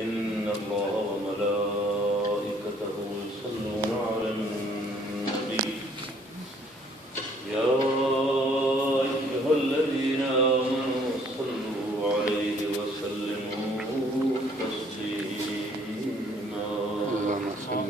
إن الله وملائكته يصلون على النبي يا أيها الذين آمنوا صلوا عليه وسلموا تسليما اللهم صل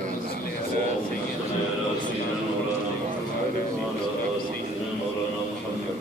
على سيدنا مولانا محمد وعلى آل سيدنا مولانا محمد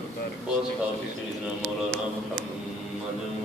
وأصحاب سيدنا مولانا محمد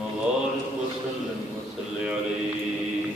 وبارك وسلم وصل عليه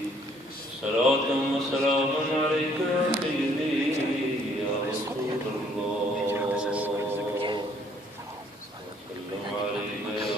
صلاة وسلام عليك يا سيدي يا رسول الله وسلم عليك يا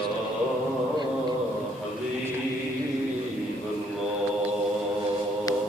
حبيب الله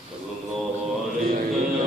صلى الله عليك يا رسول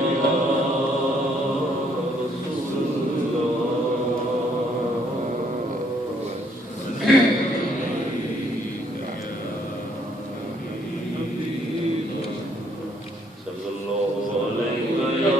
صلى الله عليك يا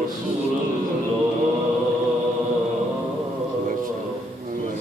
رسول الله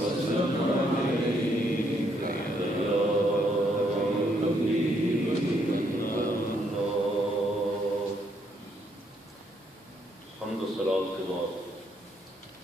وسلم عليك يا حبيب الله حمد و صلات کے بعد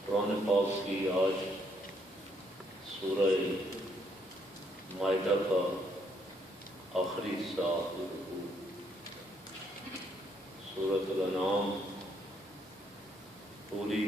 قرآن پاک کی آج سورہ مائدہ کا آخری حصہ سورۃ الانعام پوری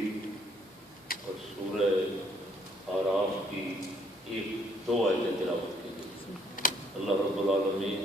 اور سورہ اعراف کی دو آیتیں تلاوت کی گئی. اللہ رب العالمین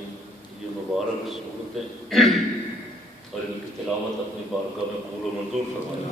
یہ مبارک صورتیں اور ان کی تلاوت اپنی بارگاہ میں قبول و منظور فرمائے.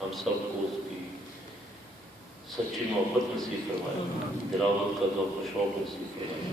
ہم سب کو اس کی سچی محبت نصیب فرمائے, تلاوت کا ذوق و شوق نصیب فرمائے.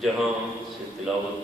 جہاں سے تلاوت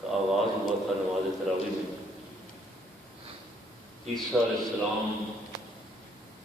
کا آغاز ہوا تھا نماز تراویح میں, عیسیٰ علیہ السلام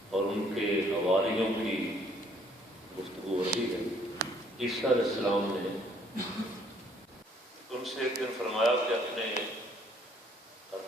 اور ان کے حواریوں کی گفتگو ہو رہی ہے. عیسیٰ علیہ السلام نے ان سے ایک دن فرمایا کہ اپنے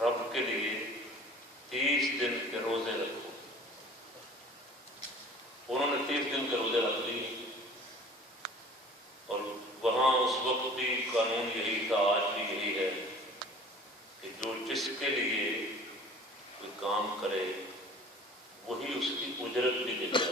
رب کے لیے 30 دن کے روزے رکھو. انہوں نے 30 دن کے روزے رکھ لی, اور وہاں اس وقت بھی قانون یہی تھا, آج بھی یہی ہے کہ جو جس کے لیے کوئی کام کرے وہی اس کی اجرت بھی دیتا ہے.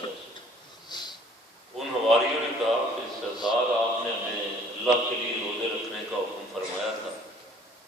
ان حواریوں نے کہا کہ سردار آپ نے ہمیں اللہ کے لیے روزے رکھنے کا حکم فرمایا تھا,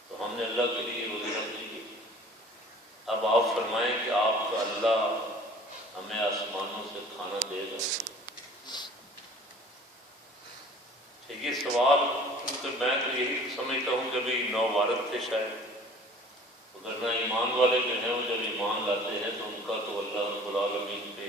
تو ہم نے اللہ کے لیے روزے رکھ لیے. اب آپ فرمائیں کہ آپ کا اللہ ہمیں آسمانوں سے کھانا دے گا. یہ سوال کیونکہ میں تو یہی سمجھتا ہوں کہ ابھی نوبھارت تھے شاید, ورنہ ایمان والے جو ہیں وہ جب ایمان لاتے ہیں تو ان کا تو اللہ رب العالمین پہ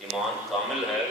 ایمان کامل ہے.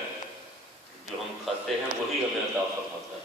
جو ہم کھاتے ہیں وہی ہمیں عطا فرماتا ہے.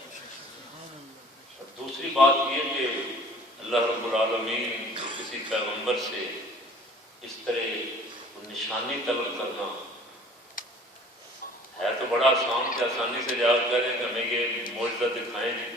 اور دوسری بات یہ کہ اللہ رب العالمین کسی پیغمبر سے اس طرح نشانی طلب کرنا ہے تو بڑا آسان کہ آسانی سے جا کر کہ ہمیں یہ معجزہ دکھائیں جی.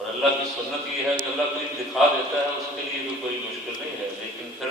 اور اللہ کی سنت یہ ہے کہ اللہ کوئی دکھا دیتا ہے اس کے لیے بھی کوئی مشکل نہیں ہے, لیکن پھر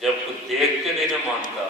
جب کوئی دیکھ کے نہیں نہ مانتا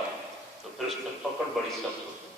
تو پھر اس پہ پکڑ بڑی سخت ہوتی ہے.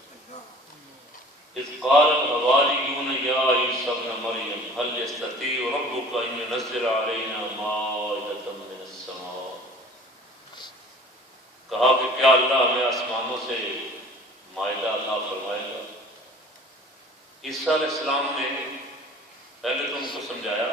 اذ قال الحواریون یا عیسی ابن مریم هل یستطیع ربک ان ینزل علینا مائدۃ من السماء. کہا کہ کیا اللہ ہمیں آسمانوں سے مائدہ عطا فرمائے گا. عیسیٰ علیہ السلام نے پہلے تو ان کو سمجھایا,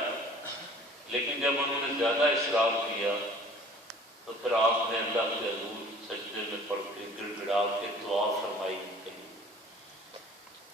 لیکن جب انہوں نے زیادہ اصرار کیا تو پھر آپ نے اللہ کے حضور سجدے میں پڑھ کے گڑ گڑا کے دعا فرمائی.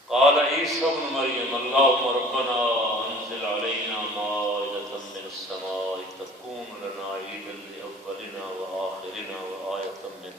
قال عیسیٰ ابن مریم اللہم ربنا انزل علینا مائدۃ من السماء تکون لنا عیدا لاولنا وآخرنا وآیۃ منک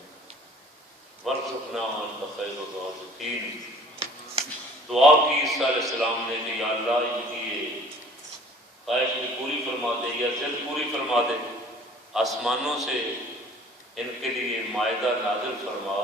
وارزقنا وانت خیر الرازقین. دعا کی عیسیٰ علیہ السلام نے کہ یا اللہ ان کی یہ خواہش بھی پوری فرما دے یا ضد پوری فرما دے, آسمانوں سے ان کے لیے مائدہ نازل فرما,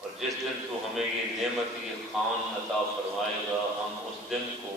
اور جس دن تو ہمیں یہ نعمت یہ خوان عطا فرمائے گا ہم اس دن کو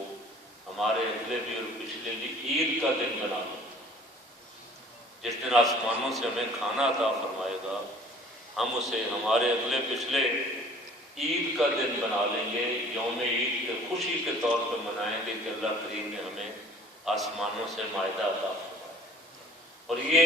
ہمارے اگلے بھی اور پچھلے بھی عید کا دن بنا دیں. جس دن آسمانوں سے ہمیں کھانا عطا فرمائے گا ہم اسے ہمارے اگلے پچھلے عید کا دن بنا لیں گے, یوم عید کے خوشی کے طور پہ منائیں گے کہ اللہ کریم نے ہمیں آسمانوں سے مائدہ عطا فرمایا، اور یہ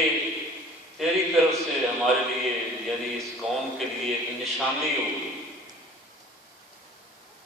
تیری طرف سے ہمارے لیے یعنی اس قوم کے لیے ایک نشانی ہوگی۔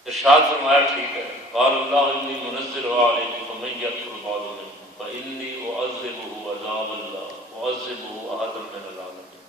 ارشاد فرمایا ٹھیک ہے، قال اللہ انی منزلها علیکم فمن یکفر بعد منکم فانی اعذبہ عذابا لا اعذبہ احدا من العالمین۔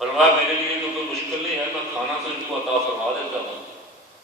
فرمایا میرے لیے تو کوئی مشکل نہیں ہے، میں کھانا تو ان کو عطا فرما دیتا ہوں،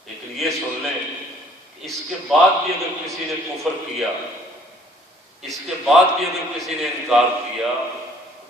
لیکن یہ سن لیں کہ اس کے بعد بھی اگر کسی نے کفر کیا، اس کے بعد بھی اگر کسی نے انکار کیا،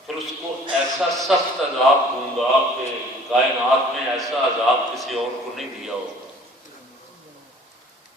پھر اس کو ایسا سخت عذاب دوں گا کہ کائنات میں ایسا عذاب کسی اور کو نہیں دیا ہوگا۔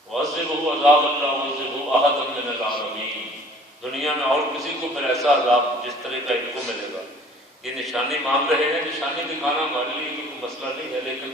وَعَذِّبْهُ عَذَابًا لَا يُعَذِّبُهُ أَحَدًا مِّنَ الْعَالَمِينَ۔ دنیا میں اور کسی کو پھر ایسا عذاب جس طرح کا ان کو ملے گا۔ یہ نشانی مانگ رہے ہیں، نشانی دکھانا ہمارے لیے کوئی مسئلہ نہیں ہے، لیکن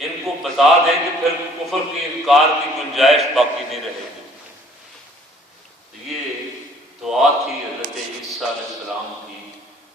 ان کو بتا دیں کہ پھر کفر کی انکار کی گنجائش باقی نہیں رہے گی۔ یہ دعا تھی حضرت عیسیٰ علیہ السلام کی،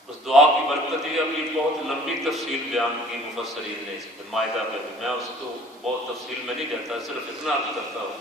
اس دعا کی برکت ہی ابھی بہت لمبی تفصیل بیان کی مفسرین نے اس پہ مائدہ پہ، میں اس کو بہت تفصیل میں نہیں کہتا، صرف اتنا عرض کرتا ہوں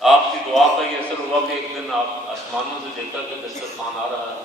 آپ کی دعا کا یہ اثر ہوا کہ ایک دن آپ آسمانوں سے دیکھا کہ دسترخوان آ رہا ہے،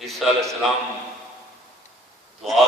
عیسیٰ علیہ السلام دعا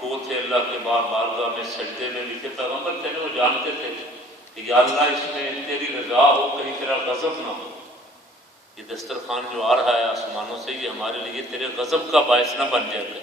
کو تھے اللہ کے بارگاہ میں سجدے میں بھی تھے، پیغمبر تھے وہ جانتے تھے کہ یا اللہ اس میں تیری رضا ہو، کہیں تیرا غضب نہ ہو، یہ دسترخوان جو آ رہا ہے آسمانوں سے یہ ہمارے لیے تیرے غضب کا باعث نہ بن جائے۔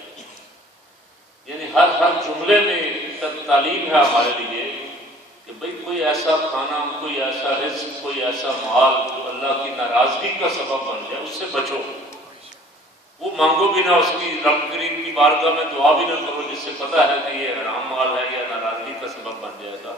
یعنی ہر جملے میں تعلیم ہے ہمارے لیے کہ بھئی کوئی ایسا کھانا، کوئی ایسا رزق، کوئی ایسا مال جو اللہ کی ناراضگی کا سبب بن جائے اس سے بچو، وہ مانگو بھی نہ، اس کی رب کریم کی بارگاہ میں دعا بھی نہ کرو جس سے پتہ ہے کہ یہ حرام مال ہے یا ناراضگی کا سبب بن جائے گا۔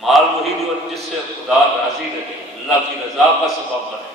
مال وہی جو جس سے خدا راضی رہے، اللہ کی رضا کا سبب بنے۔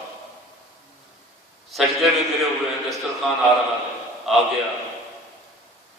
سجدے میں گرے ہوئے ہیں، دسترخوان آ رہا ہے، آ گیا،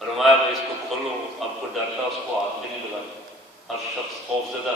فرمایا میں اس کو کھولو، اب کو ڈرتا اس کو ہاتھ بھی نہیں لگایا، ہر شخص خوف زدہ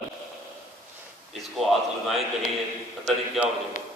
اس کو ہاتھ لگائیں کہیں پتہ نہیں کیا ہو جائے۔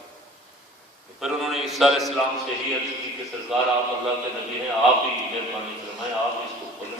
پھر انہوں نے عیسیٰ علیہ السلام سے ہی عرض کی کہ سرکار آپ اللہ کے نبی ہیں، آپ ہی مہربانی فرمائیں، آپ ہی اس کو کھولیں۔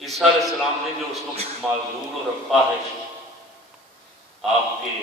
عیسیٰ علیہ السلام نے جو اس وقت معذور اور اپاہج آپ کے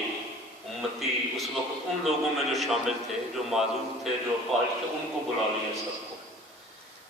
امتی اس وقت ان لوگوں میں جو شامل تھے، جو معذور تھے، جو اپاہج تھے، ان کو بلا لیا سب کو،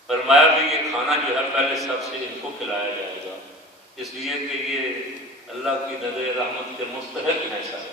فرمایا بھی یہ کھانا جو ہے پہلے سب سے ان کو کھلایا جائے گا، اس لیے کہ یہ اللہ کی نظر رحمت کے مستحق ہیں، سارے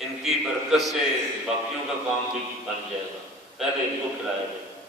ان کی برکت سے باقیوں کا کام بھی بن جائے گا، پہلے ان کو کھلایا جائے گا۔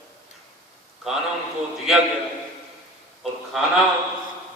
کھانا ان کو دیا گیا، اور کھانا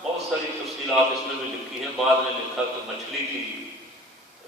بہت ساری تفصیلات اس میں بھی لکھی ہیں، بعد میں لکھا کہ مچھلی تھی،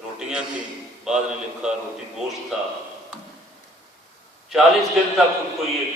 روٹیاں تھیں، بعد میں لکھا روٹی گوشت تھا۔ 40 دن تک ان کو یہ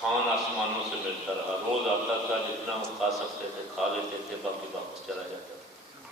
کھان آسمانوں سے ملتا رہا، روز آتا تھا، جتنا وہ کھا سکتے تھے کھا لیتے تھے، باقی واپس چلا جاتا تھا۔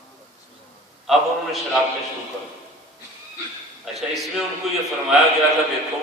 اب انہوں نے شرابیں شروع کر دی۔ اچھا، اس میں ان کو یہ فرمایا گیا تھا دیکھو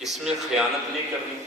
اس میں خیانت نہیں کرنی،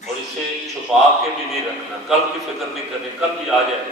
اور اسے چھپا کے بھی نہیں رکھنا، کل کی فکر نہیں کرنی، کل بھی آ جائے،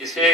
اسے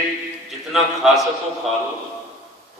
جتنا کھا سکو کھا لو،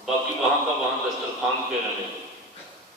باقی وہاں کا وہاں دسترخوان پہ رہے،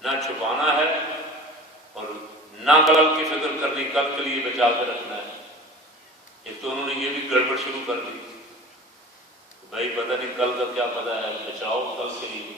نہ چھپانا ہے اور نہ کل کی فکر کرنی، کل کے لیے بچا کے رکھنا ہے۔ ایک تو انہوں نے یہ بھی گڑبڑ شروع کر دی، بھائی پتہ نہیں کل کا کیا پتہ ہے، بچاؤ کل کے لیے۔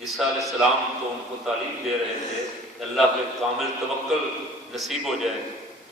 عیسیٰ علیہ السلام تو ان کو تعلیم دے رہے تھے اللہ پہ کامل توکل نصیب ہو جائے،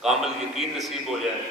کامل یقین نصیب ہو جائے۔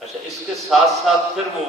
اچھا، اس کے ساتھ ساتھ پھر وہ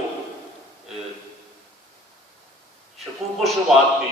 شکوک و شبہات بھی،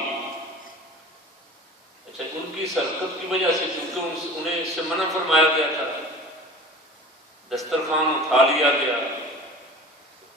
اچھا ان کی حرکت کی وجہ سے، چونکہ انہیں اس سے منع فرمایا گیا تھا، دسترخوان اٹھا لیا گیا،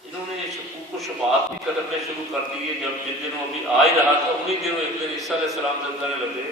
انہوں نے یہ شکوک و شبہات بھی کرنے شروع کر دیے۔ جب جن دنوں ابھی آ ہی رہا تھا انہی دنوں ایک دن عیسیٰ علیہ السلام سے کہنے لگے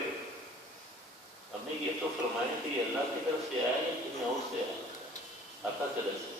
ہمیں یہ تو فرمائیں کہ یہ اللہ کی طرف سے آیا ہے کہ میں اور سے آیا، آتا چلے سے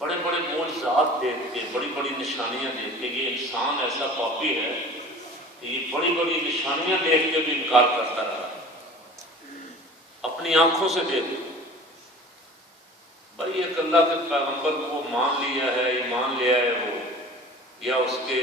بڑے بڑے معجزات دیکھ کے، بڑی بڑی نشانیاں دیکھ کے، یہ انسان ایسا پاپی ہے کہ یہ بڑی بڑی نشانیاں دیکھ کے بھی انکار کرتا رہا، اپنی آنکھوں سے دیکھ۔ بھائی ایک اللہ کے پیغمبر کو مان لیا ہے، ایمان لیا ہے وہ، یا اس کے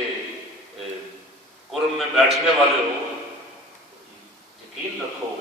قرب میں بیٹھنے والے ہو، یقین رکھو،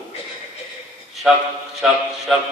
شک شک شک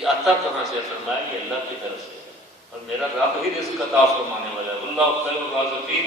یہ عطا کہاں سے؟ فرمایا یہ اللہ کی طرف سے، اور میرا رب ہی رزق عطا فرمانے والا ہے، اللہ خیر الرازقین۔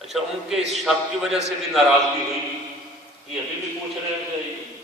اچھا، ان کے اس شک کی وجہ سے بھی ناراضگی ہوئی؟ یہ ابھی بھی پوچھ رہے ہیں کہ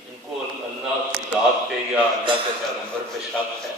ان کو اللہ کی ذات پہ یا اللہ کے پیغمبر پہ شک ہے؟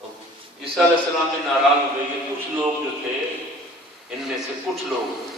تو عیسیٰ علیہ السلام بھی ناراض ہوئے۔ یہ کچھ لوگ جو تھے، ان میں سے کچھ لوگ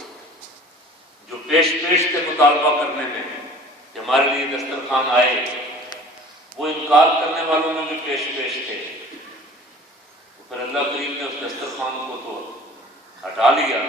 جو پیش کے مطالبہ کرنے میں کہ ہمارے لیے دسترخوان آئے، وہ انکار کرنے والوں میں بھی پیش تھے۔ تو پھر اللہ کریم نے اس دسترخوان کو تو ہٹا لیا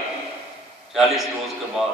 40 روز کے بعد،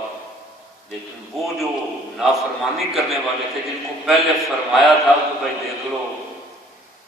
لیکن وہ جو نافرمانی کرنے والے تھے، جن کو پہلے فرمایا تھا کہ بھائی دیکھ لو،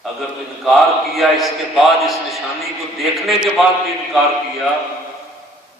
اگر تو انکار کیا اس کے بعد، اس نشانی کو دیکھنے کے بعد بھی انکار کیا،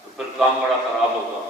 تو پھر کام بڑا خراب ہوگا۔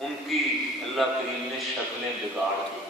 ان کی اللہ کریم نے شکلیں بگاڑ دی۔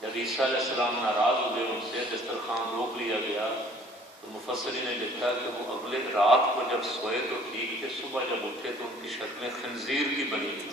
جب عیسیٰ علیہ السلام ناراض ہوئے، ان سے دسترخوان روک لیا گیا، تو مفسرین نے لکھا کہ وہ اگلے رات کو جب سوئے تو ٹھیک تھے، صبح جب اٹھے تو ان کی شکلیں خنزیر کی بنی تھی۔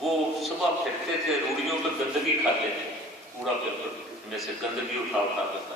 وہ صبح پھرتے تھے، روڑیوں پہ گندگی کھاتے تھے، کوڑا پیپر میں سے گندگی اٹھا کرتا۔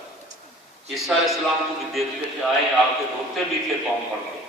عیسیٰ علیہ السلام کو بھی دیکھتے تھے، آئے آ کے روتے بھی تھے پاؤں پڑ کے۔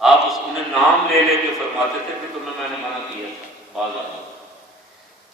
آپ اس انہیں نام لے کے فرماتے تھے کہ تمہیں میں نے منع کیا تھا، باز آئے۔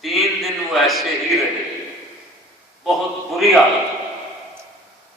3 دن وہ ایسے ہی رہے، بہت بری حالت،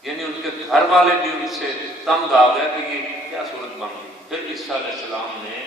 یعنی ان کے گھر والے بھی ان سے تنگ آ گئے کہ یہ کیا صورت بن گئی۔ پھر عیسیٰ علیہ السلام نے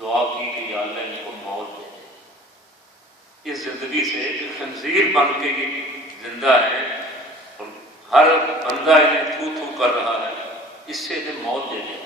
دعا کی کہ یا اللہ ان کو موت دے دے اس زندگی سے، کہ خنزیر بن کے یہ زندہ ہے اور ہر بندہ انہیں تھو کر رہا ہے، اس سے انہیں موت دے دے۔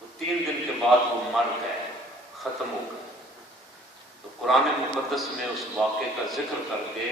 تو 3 دن کے بعد وہ مر گئے، ختم ہو گئے۔ تو قرآن مقدس میں اس واقعے کا ذکر کر کے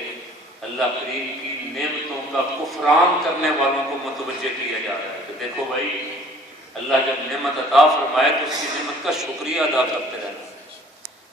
اللہ کریم کی نعمتوں کا کفران کرنے والوں کو متوجہ کیا جا رہا ہے کہ دیکھو بھائی، اللہ جب نعمت عطا فرمائے تو اس کی نعمت کا شکریہ ادا کرتے رہنا،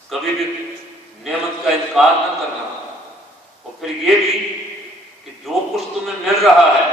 کبھی بھی نعمت کا انکار نہ کرنا۔ اور پھر یہ بھی کہ جو کچھ تمہیں مل رہا ہے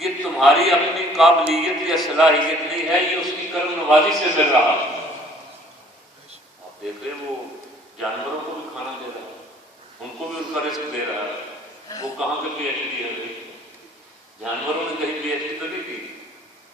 یہ تمہاری اپنی قابلیت یا صلاحیت نہیں ہے، یہ اس کی کرم نوازی سے مل رہا ہے۔ آپ دیکھ رہے وہ جانوروں کو بھی کھانا دے رہا ہے، ان کو بھی ان کا رزق دے رہا ہے۔ وہ کہاں کے پی ایچ ڈی ہے؟ جانوروں نے کہیں پی ایچ ڈی تو نہیں کی،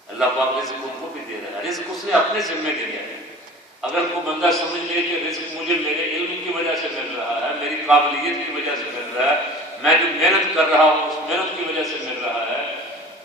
اللہ پاک رزق ان کو بھی دے رہا ہے۔ رزق اس نے اپنے ذمے لیا ہے۔ اگر کوئی بندہ سمجھ لے کہ رزق مجھے میرے علم کی وجہ سے مل رہا ہے، میری قابلیت کی وجہ سے مل رہا ہے، میں جو محنت کر رہا ہوں اس محنت کی وجہ سے مل رہا ہے،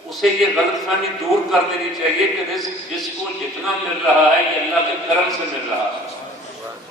اسے یہ غلط فہمی دور کر دینی چاہیے کہ رزق جس کو جتنا مل رہا ہے یہ اللہ کے کرم سے مل رہا ہے۔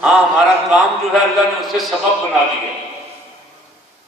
ہاں، ہمارا کام جو ہے اللہ نے اسے سبب بنا دیا۔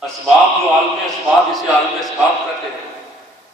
اسباب جو عالم اسباب، اسے عالم اسباب کہتے ہیں۔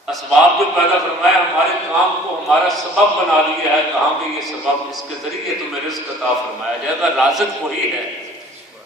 اسباب جو پیدا فرمایا، ہمارے کام کو ہمارا سبب بنا لیا ہے۔ کہاں کہ یہ سبب، اس کے ذریعے تمہیں رزق عطا فرمایا جائے گا، رازق وہی ہے۔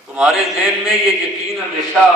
تمہارے ذہن میں یہ یقین ہمیشہ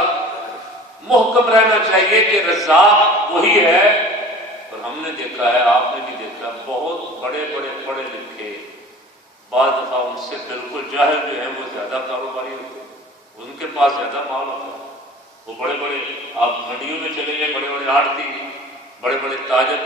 محکم رہنا چاہیے کہ رزاق وہی ہے۔ اور ہم نے دیکھا ہے، آپ نے بھی دیکھا، بہت بڑے بڑے پڑھے لکھے بعض دفعہ ان سے بالکل جاہل جو ہیں وہ زیادہ کاروباری ہوتے ہیں، ان کے پاس زیادہ مال ہوتا ہے۔ وہ بڑے بڑے، آپ منڈیوں میں چلے گئے، بڑے بڑے آڑتی، بڑے بڑے تاجر،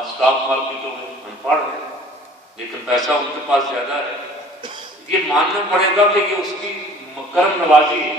اسٹاک مارکیٹوں میں ان پڑھ ہیں، لیکن پیسہ ان کے پاس زیادہ ہے۔ یہ ماننا پڑے گا کہ یہ اس کی کرم نوازی ہے۔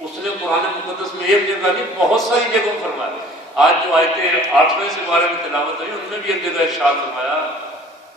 اس نے قرآن مقدس میں ایک جگہ نہیں، بہت ساری جگہوں فرمایا۔ آج جو آیتیں 8ویں سے بارے میں تلاوت ہوئی، ان میں بھی ایک جگہ ارشاد فرمایا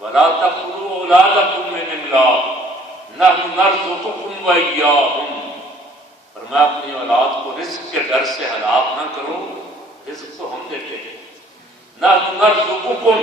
وَلَا تَقْتُلُوا أَوْلَادَكُم مِّنْ إِمْلَاقٍ نَحْنُ نَرْزُقُكُمْ وَإِيَّاهُمْ۔ فرمایا اپنی اولاد کو رزق کے ڈر سے ہلاک نہ کرو، رزق تو ہم دیتے ہیں۔ نَحْنُ نَرْزُقُكُمْ،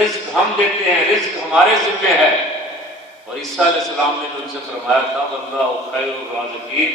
رزق ہم دیتے ہیں، رزق ہمارے ذمہ ہے۔ اور عیسیٰ علیہ السلام نے جو ان سے فرمایا تھا وَاللَّهُ خَيْرُ الرَّازِقِينَ،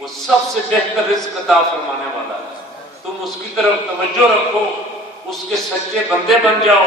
وہ سب سے بہتر رزق عطا فرمانے والا ہے۔ تم اس کی طرف توجہ رکھو، اس کے سچے بندے بن جاؤ،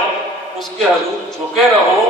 اس کے حضور جھکے رہو۔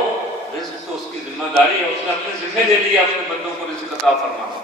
رزق تو اس کی ذمہ داری ہے، اس نے اپنے ذمہ لے لیا اپنے بندوں کو رزق عطا فرمانا۔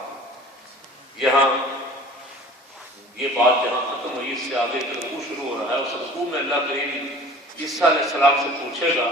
یہاں یہ بات جہاں ختم ہوئی، اس سے آگے ایک رکوع شروع ہو رہا ہے۔ اس رکوع میں اللہ کریم عیسیٰ علیہ السلام سے پوچھے گا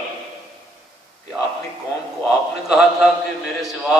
کہ اپنی قوم کو آپ نے کہا تھا کہ میرے سوا،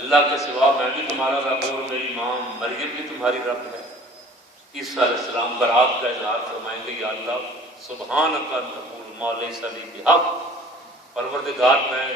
اللہ کے سوا میں بھی تمہارا رب ہوں اور میری ماں مریم بھی تمہاری رب ہے۔ عیسیٰ علیہ السلام برات کا اظہار فرمائیں گے، یا اللہ سبحانک ان تقول ما لیس لی بحق، پروردگار میں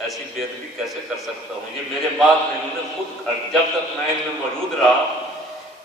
ایسی بے ادبی کیسے کر سکتا ہوں؟ یہ میرے بعد میں انہوں نے خود جب تک میں ان میں موجود رہا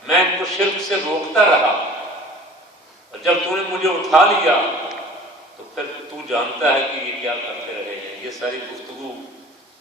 میں ان کو شرک سے روکتا رہا، اور جب تو نے مجھے اٹھا لیا تو پھر تو جانتا ہے کہ یہ کیا کرتے رہے ہیں۔ یہ ساری گفتگو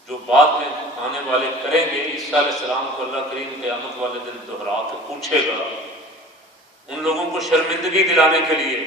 جو بعد میں آنے والے کریں گے، عیسیٰ علیہ السلام کو اللہ کریم قیامت والے دن دہرا کے پوچھے گا، ان لوگوں کو شرمندگی دلانے کے لیے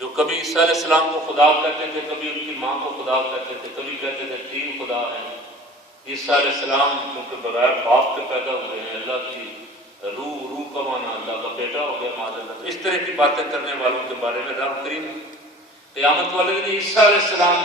جو کبھی عیسیٰ علیہ السلام کو خدا کہتے تھے، کبھی ان کی ماں کو خدا کہتے تھے، کبھی کہتے تھے 3 خدا ہیں۔ عیسیٰ علیہ السلام کیونکہ بغیر باپ کے پیدا ہوئے ہیں، اللہ کی روح کا معنی اللہ کا بیٹا ہو گیا معاذ اللہ، تو اس طرح کی باتیں کرنے والوں کے بارے میں رب کریم قیامت والے دن عیسیٰ علیہ السلام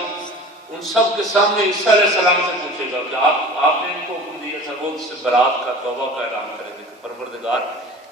ان سب کے سامنے عیسیٰ علیہ السلام سے پوچھے گا کہ آپ نے ان کو حکم دیا تھا، وہ اس سے برات کا توبہ کا اعلان کریں گے کہ پروردگار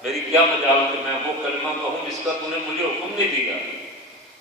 میری کیا مجال کہ میں وہ کلمہ کہوں جس کا تو نے مجھے حکم نہیں دیا۔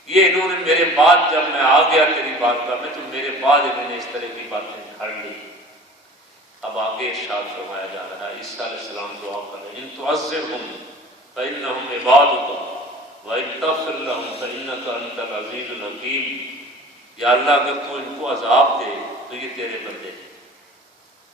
یہ انہوں نے میرے بعد جب میں آ گیا تیری بارگاہ میں تو میرے بعد انہوں نے اس طرح کی باتیں گھڑ لی۔ اب آگے ارشاد فرمایا جا رہا ہے، عیسیٰ علیہ السلام دعا کریں، ان تعذبہم فإنہم عبادک وإن تغفر لہم فإنک انت العزیز الحکیم۔ یا اللہ اگر تو ان کو عذاب دے تو یہ تیرے بندے ہیں،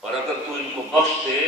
اور اگر تو ان کو بخش دے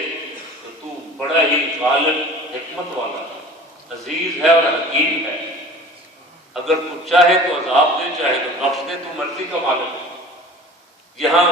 تو تو بڑا ہی غالب حکمت والا ہے، عزیز ہے اور حکیم ہے۔ اگر تو چاہے تو عذاب دے، چاہے تو بخش دے، تو مرضی کا مالک ہے۔ یہاں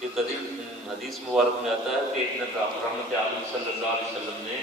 ایک حدیث مبارک میں آتا ہے کہ ایک دن رحمت عالم صلی اللہ علیہ وسلم نے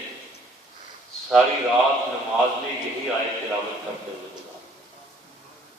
ساری رات نماز میں یہی آیت تلاوت کرتے ہوئے گزارا،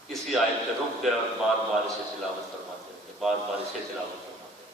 اسی آیت پہ رک گئے اور بار بار اسے تلاوت فرماتے تھے، بار بار اسے تلاوت فرماتے تھے۔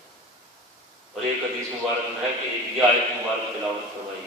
اور ایک حدیث مبارک میں ہے کہ یہ آیت مبارک تلاوت فرمائی،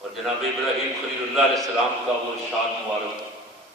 اور جناب ابراہیم خلیل اللہ علیہ السلام کا وہ ارشاد مبارک،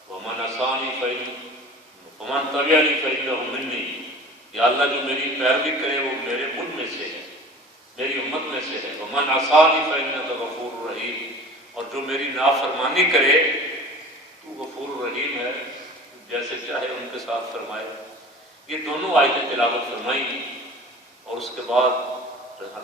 وَمَنْ عَصَانِي فَمَنْ تَبِعَنِي فَإِنَّهُ مِنِّي، یا اللہ جو میری پیروی کرے وہ میرے مجھ میں سے ہے، میری امت میں سے ہے۔ وَمَنْ عَصَانِي فَإِنَّكَ غَفُورٌ رَحِيمٌ، اور جو میری نافرمانی کرے تو غفور الرحیم ہے، جیسے چاہے ان کے ساتھ فرمائے۔ یہ دونوں آیتیں تلاوت فرمائی، اور اس کے بعد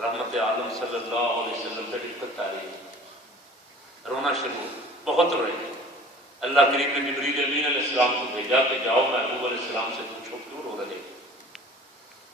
رحمت عالم صلی اللہ علیہ وسلم پہ دقت آ رہی ہے، رونا شروع، بہت روئے۔ اللہ کریم نے جبریل امین علیہ السلام کو بھیجا کہ جاؤ محبوب علیہ السلام سے پوچھو کیوں رو رہے،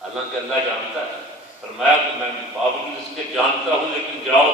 حالانکہ اللہ جانتا ہے۔ فرمایا کہ میں باوجود اس کے جانتا ہوں، لیکن جاؤ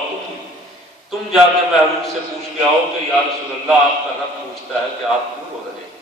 تم جا کے محبوب سے پوچھ کے آؤ کہ یا رسول اللہ آپ کا رب پوچھتا ہے کہ آپ کیوں رو رہے ہیں۔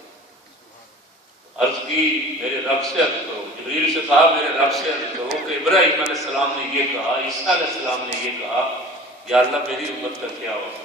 عرض کی میرے رب سے عرض کرو، جبریل سے کہا میرے رب سے عرض کرو کہ ابراہیم علیہ السلام نے یہ کہا، عیسیٰ علیہ السلام نے یہ کہا، یا اللہ میری امت کا کیا ہوگا،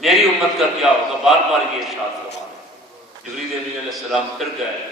میری امت کا کیا ہوگا، بار بار یہ ارشاد فرما رہے۔ جبریل امین علیہ السلام پھر گئے،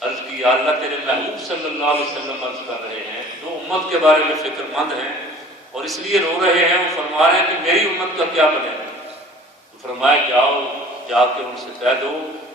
عرض کی یا اللہ تیرے محبوب صلی اللہ علیہ وسلم عرض کر رہے ہیں جو امت کے بارے میں فکر مند ہیں اور اس لیے رو رہے ہیں، وہ فرما رہے ہیں کہ میری امت کا کیا بنے گا۔ تو فرمایا جاؤ جا کے ان سے کہہ دو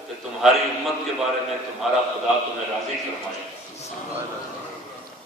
کہ تمہاری امت کے بارے میں تمہارا خدا تمہیں راضی فرمائے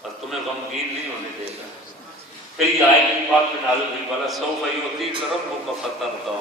اور تمہیں غمگین نہیں ہونے دے گا۔ پھر یہ آیت کی بات میں نازل ہوئی، والا سوف یعطیک ربک فترضی،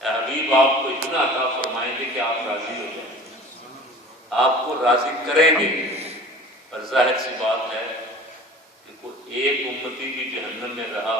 اے حبیب آپ کو اتنا عطا فرمائیں گے کہ آپ راضی ہو جائیں، آپ کو راضی کریں گے۔ پر ظاہر سی بات ہے کہ کوئی ایک امتی بھی جہنم میں رہا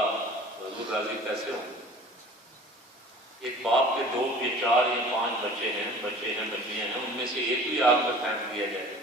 تو حضور راضی کیسے ہوں گے؟ ایک باپ کے 2 یا 4 یا 5 بچے ہیں بچیاں ہیں، ان میں سے ایک بھی آگ میں پھینک دیا جائے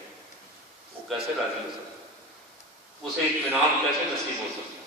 وہ کیسے راضی ہو سکتا ہے؟ اسے اطمینان کیسے نصیب ہو سکتا ہے؟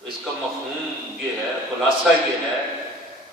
تو اس کا مفہوم یہ ہے، خلاصہ یہ ہے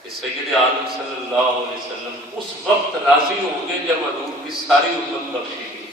کہ سید عالم صلی اللہ علیہ وسلم اس وقت راضی ہوں گے جب حضور کی ساری امت بخشی گئی۔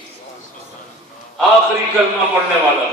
آخری کلمہ پڑھنے والا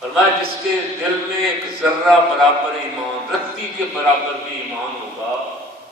فرمایا جس کے دل میں ایک ذرہ برابر ایمان، رتی کے برابر بھی ایمان ہوگا،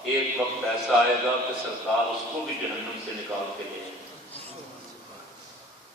ایک وقت ایسا آئے گا کہ سرکار اس کو بھی جہنم سے نکال کے لے جائیں۔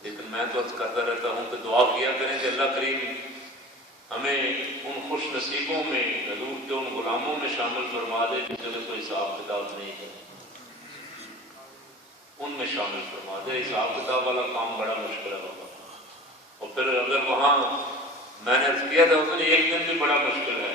لیکن میں تو عرض کرتا رہتا ہوں کہ دعا کیا کریں کہ اللہ کریم ہمیں ان خوش نصیبوں میں، حضور کے ان غلاموں میں شامل فرما دے جنہیں کوئی حساب کتاب نہیں ہے، ان میں شامل فرما دے۔ حساب کتاب والا کام بڑا مشکل ہوگا، اور پھر اگر وہاں میں نے عرض کیا تھا اس نے ایک دن بھی بڑا مشکل ہے،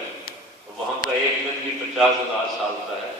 وہاں کا ایک دن بھی 50,000 سال کا ہے۔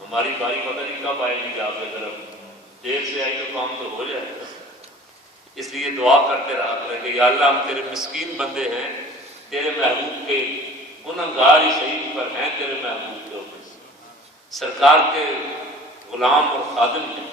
ہماری باری پتہ نہیں کب آئے گی، جا کے اگر دیر سے آئی تو کام تو ہو جائے گا۔ اس لیے دعا کرتے رہا کریں کہ یا اللہ ہم تیرے مسکین بندے ہیں، تیرے محبوب کے گنہگار ہی صحیح پر ہیں، تیرے محبوب کے اوپر سرکار کے غلام اور خادم ہیں۔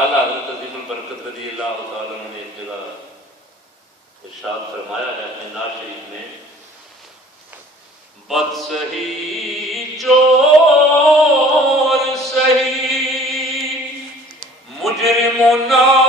اعلیٰ حضرت عظیم البرکت رضی اللہ تعالیٰ عنہ نے ایک جگہ ارشاد فرمایا ہے اپنے نعت شریف میں، بد سہی چور سہی مجرم و ناکارا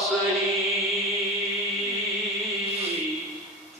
سہی،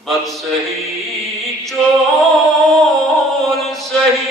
بد سہی چور سہی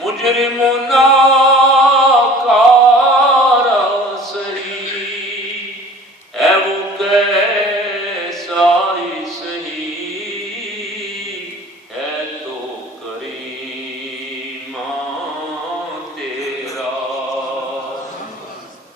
مجرم و ناکارا سہی، ہے وہ کیسا ہی سہی ہے تو کریم تیرا۔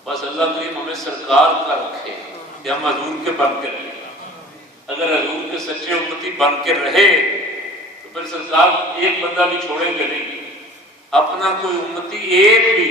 بس اللہ کریم ہمیں سرکار کا رکھے کہ ہم حضور کے بن کے رہیں۔ اگر حضور کے سچے امتی بن کے رہے تو پھر سرکار ایک بندہ بھی چھوڑیں گے نہیں، اپنا کوئی امتی ایک بھی،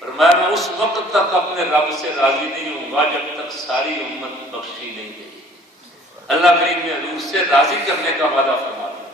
فرمایا میں اس وقت تک اپنے رب سے راضی نہیں ہوں گا جب تک ساری امت بخشی نہیں گئی۔ اللہ کریم نے حضور سے راضی کرنے کا وعدہ فرما دیا،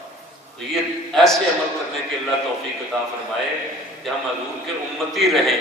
تو یہ ایسے عمل کرنے کے اللہ توفیق عطا فرمائے کہ ہم حضور کے امتی رہیں۔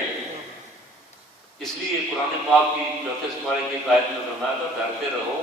اس لیے قرآن پاک کی چوتھے سپارے کی آیت میں فرمایا تھا ڈرتے رہو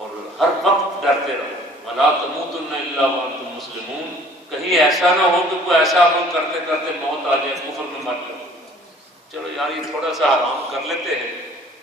اور ہر وقت ڈرتے رہو، وَلَا تَمُوتُنَّ إِلَّا وَأَنْتُمْ مُسْلِمُونَ۔ کہیں ایسا نہ ہو کہ کوئی ایسا عمل کرتے کرتے موت آ جائے، کفر میں مر جاؤ، چلو یار یہ تھوڑا سا حرام کر لیتے ہیں،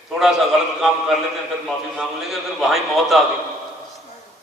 تھوڑا سا غلط کام کر لیتے ہیں، پھر معافی مانگ لیں گے، اگر وہاں ہی موت آ گئی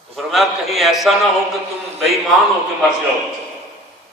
تو فرمایا کہیں ایسا نہ ہو کہ تم بے ایمان ہو کے مر جاؤ۔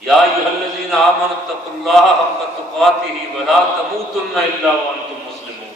یا ایھا الذین آمنوا اتقوا اللہ حق تقاتہ ولا تموتن الا وانتم مسلمون۔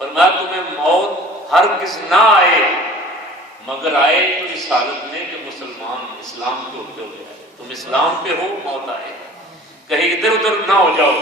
فرمایا تمہیں موت ہرگز نہ آئے مگر آئے تو اس حالت میں کہ مسلمان اسلام کے ہوتے ہوئے آئے، تم اسلام پہ ہو موت آئے، کہیں ادھر ادھر نہ ہو جاؤ۔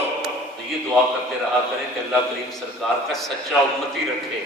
تو یہ دعا کرتے رہا کریں کہ اللہ کریم سرکار کا سچا امتی رکھے،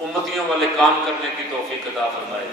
امتیوں والے کام کرنے کی توفیق عطا فرمائے۔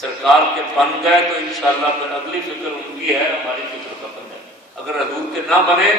سرکار کے بن گئے تو انشاءاللہ پھر اگلی فکر ان کی ہے، ہماری فکر ختم ہے۔ اگر حضور کے نہ بنے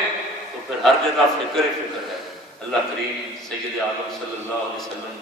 تو پھر ہر جگہ فکر ہی فکر ہے۔ اللہ کریم سید عالم صلی اللہ علیہ وسلم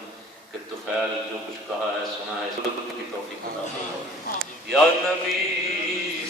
کے طفیل جو کچھ کہا ہے سنا ہے سلوک کی توفیق عطا فرمائے۔ یا نبی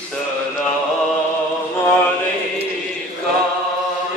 سلام علیکہ،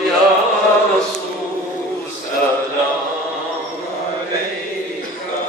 یا رسول سلام علیکہ،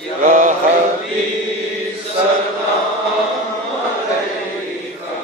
یا حبیب سلام علیکہ،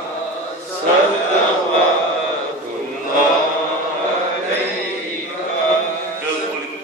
صلوات اللہ علیکہ۔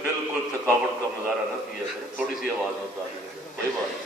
بالکل تھکاوٹ کا مظاہرہ نہ کیا کریں، تھوڑی سی آواز میں بتا دیں، کوئی بات نہیں۔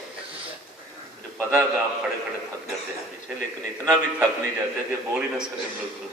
مجھے پتا ہے کہ آپ کھڑے کھڑے تھک جاتے ہیں پیچھے، لیکن اتنا بھی تھک نہیں جاتے کہ بول ہی نہ سکیں بالکل۔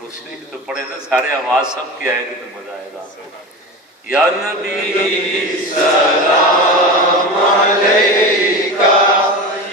روشنی تو پڑھے نا، سارے آواز سب کی آئے گی تو مزہ آئے گا۔ یا نبی سلام علیکہ،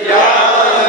یا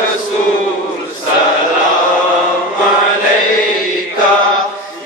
رسول سلام علیکہ،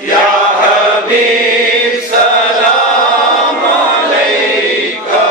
یا حبیب سلام علیکہ،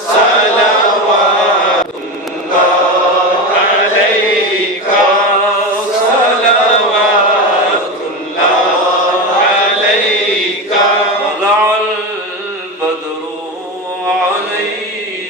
صلوات اللہ علیکہ، صلوات اللہ علیکہ، طلع البدر علیکہ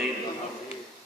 الضالین۔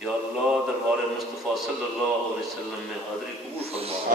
یا اللہ دربار مصطفیٰ صلی اللہ علیہ وسلم میں حاضری قبول فرما۔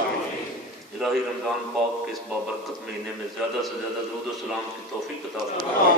الہی رمضان پاک کے اس بابرکت مہینے میں زیادہ سے زیادہ درود و سلام کی توفیق عطا فرما۔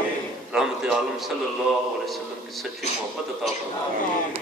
رحمت عالم صلی اللہ علیہ وسلم کی سچی محبت عطا فرما۔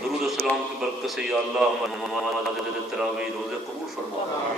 درود و سلام کی برکت سے یا اللہ ہمارے تراویح روزے قبول فرما۔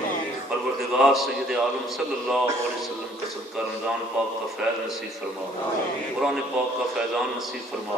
پروردگار سید عالم صلی اللہ علیہ وسلم کا صدقہ رمضان پاک کا فیض نصیب فرما، قرآن پاک کا فیضان نصیب فرما۔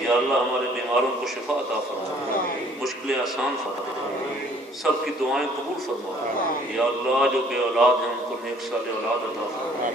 یا اللہ ہمارے بیماروں کو شفا عطا فرما، مشکلیں آسان فرما، سب کی دعائیں قبول فرما۔ یا اللہ جو بے اولاد ہیں ان کو نیک صالح اولاد عطا فرما۔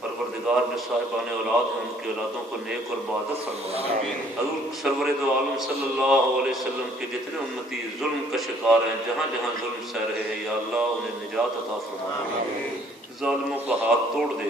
پروردگار جو صاحبان اولاد ہیں ان کی اولادوں کو نیک اور بہادر فرما۔ حضور سرور دو عالم صلی اللہ علیہ وسلم کے جتنے امتی ظلم کا شکار ہیں، جہاں جہاں ظلم سہ رہے ہیں، یا اللہ انہیں نجات عطا فرما، ظالموں کا ہاتھ توڑ دے۔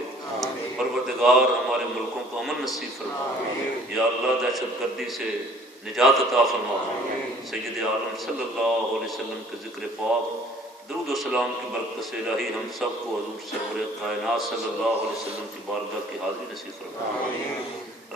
پروردگار ہمارے ملکوں کو امن نصیب فرما۔ یا اللہ دہشت گردی سے نجات عطا فرما۔ سید عالم صلی اللہ علیہ وسلم کے ذکر پاک درود و سلام کی برکت سے الہی ہم سب کو حضور سرور کائنات صلی اللہ علیہ وسلم کی بارگاہ کی حاضری نصیب فرما۔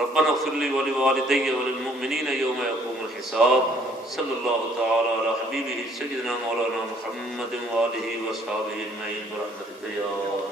ربنا اغفر لی ولوالدی وللمؤمنین یوم یقوم الحساب۔ صلی اللہ تعالی علی حبیبہ سیدنا مولانا محمد وآلہ واصحابہ اجمعین برحمتک یا